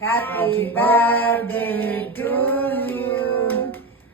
Happy birthday to you.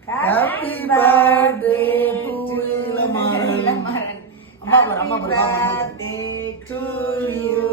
Happy birthday to you. Lamaran. Happy birthday to you.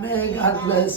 May God bless.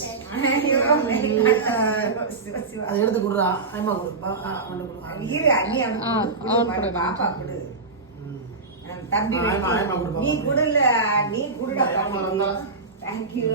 அதை எடுத்து கொடுறா ஐமா கொடுப்பா இரு அண்ணி அவனுக்கு பாப்பா கொடு தம்பி நீ குடுல நீ குடுடா தேங்க் யூ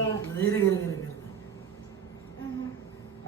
இரு இரு இரு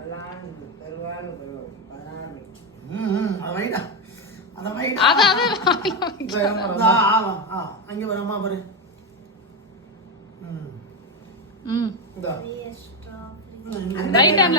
அல்லாஹ் பெருவாள் 16 அத வைடா அத வைடா அத அங்க வரமா பாரு இந்தா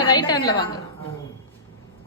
ரைட் ஹேண்ட்ல வாங்க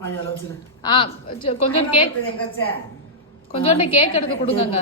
ஐயா லவ்ஸ் கொஞ்சோண்டு கேக் எடுத்து கொடுங்கங்க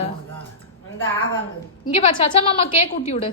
அந்த ஆவாங்க இங்க பா சச்சா மாமா கேக் ஊட்டி விடு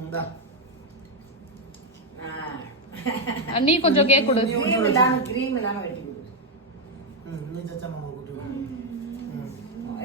இந்தா நீ கொஞ்சம் கேக் கொடு கிரீம் இல்லாம வெட்டி கொடு நீ சச்சா மாமா கூட்டி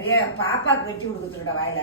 ஐயா பாப்பாக்கு வெட்டி கொடுத்துடா வாயில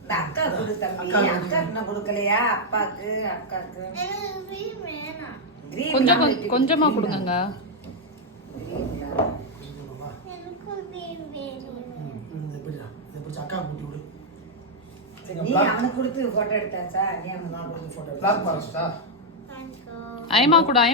இந்த அக்கா கொடு தம்பி அக்கா என்ன கொடுக்கலையா அப்பாக்கு அக்காக்கு கொஞ்சமா கொடுங்கங்க அக்கா கூட்டி விடு நீ அவனுக்கு கொடுத்து போட்டோ எடுத்தாச்சா நீ அவனுக்கு கொடுத்து போட்டோ பிளாக் மார்க்ஸ்டா ஐமா குடுறா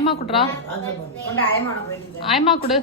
கொண்டு ஐமானோ போயிட்டு ஐமா குடு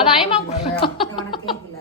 அது ஐமா உனக்கு கேக்கல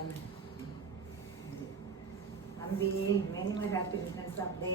தம்பி many many happy returns of day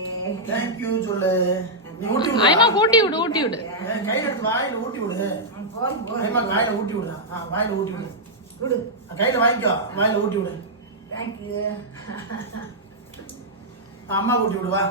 thank you சொல்லு நீ ஊட்டி விடு ஐமா ஊட்டி விடு கையில எடுத்து வாயில ஊட்டி விடு போய் ஐமா கையில ஊட்டி விடுடா வாயில ஊட்டி விடு குடு கையில வாங்கிக்கோ வாயில ஊட்டி விடு தேங்க் யூ அம்மா ஊட்டி விடு வா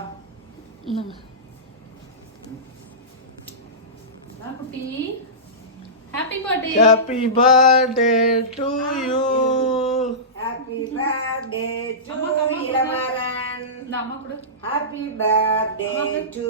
குட்டி happy birthday happy birthday to you happy birthday to Ilamaran அம்மா குடு happy birthday to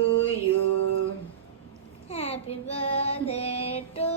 you Happy birthday to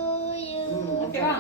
you. ஓகேவா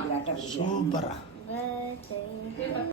சூப்பரா Birthday.